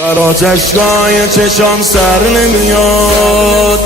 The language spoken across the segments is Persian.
برات اشکای چشام سر نمیاد،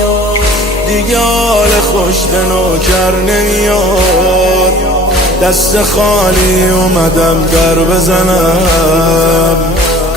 دیگه حال خوش به نوکر نمیاد. دست خالی اومدم در بزنم،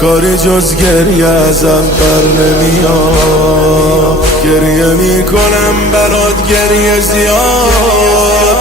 کاری جز گریه ازم بر نمیاد. گریه میکنم برات گریه زیاد،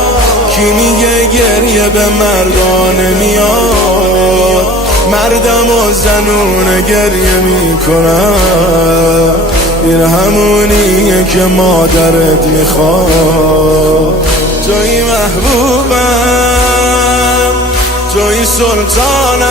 کی میگه گریه به مردا نمیاد؟ مردم و زنون گریه میکنن، این همونیه که مادرت میخواد. توی محبوبم، توی سلطانم،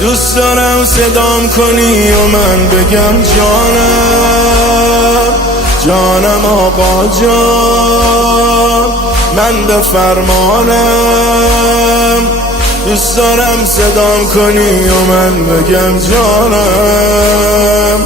دوست دارم صدام کنی و من بگم جانم. جانم آقا جان، من به فرمانم. دوست دارم صدام کنی و من بگم جانم.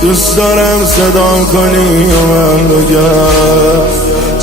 دوست دارم صدام کنی و من بگم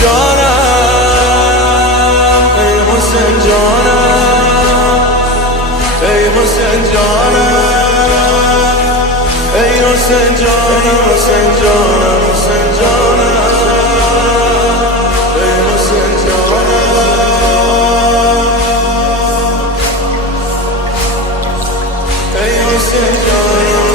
جانم. ای حسین جانم، ای حسین جانم، ای حسین جانم، حسین جانم، حسین جانم.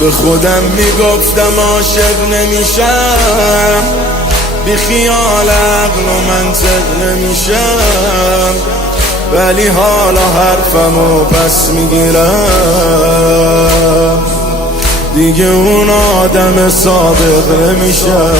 به خودم میگفتم عاشق نمیشم، بی خیال عقل و منطق نمیشم، ولی حالا حرفمو پس میگیرم، دیگه اون آدم صادق نمیشم.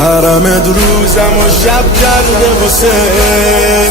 حرمت روزم و شب درد حسین،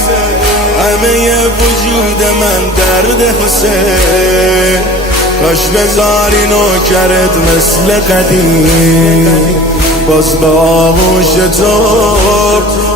همه وجود من درد حسین. کاش بذاری نوکرت مثل قدیم، باز به آغوش تو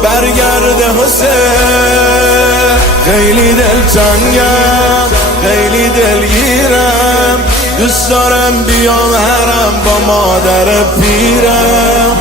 برگرد حسین. خیلی دلتنگم، خیلی دلگیرم، دوست دارم بیام حرم با مادر پیرم.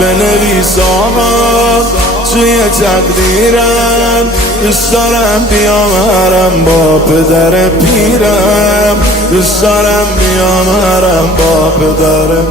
بنویس آقا توی تقدیرم، دوست دارم بیام حرم با پدر پیرم. دوست دارم بیام حرم با پدرم.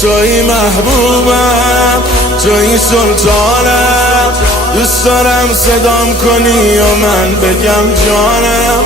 توی محبوبم، توی سلطانم، دوست دارم صدام کنی و من بگم جانم.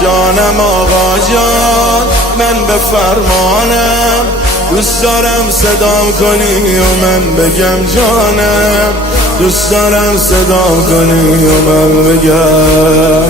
جانم آقا جان، من به فرمانم. دوست دارم صدام کنی و من بگم جانم. دوست دارم صدام کنی و من بگم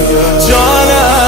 جانم.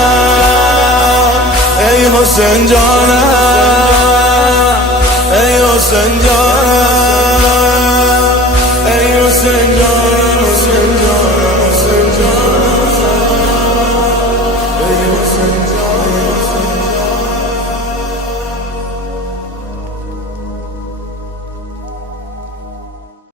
ای حسین جانم، ای حسین جانم، ای حسین جانم.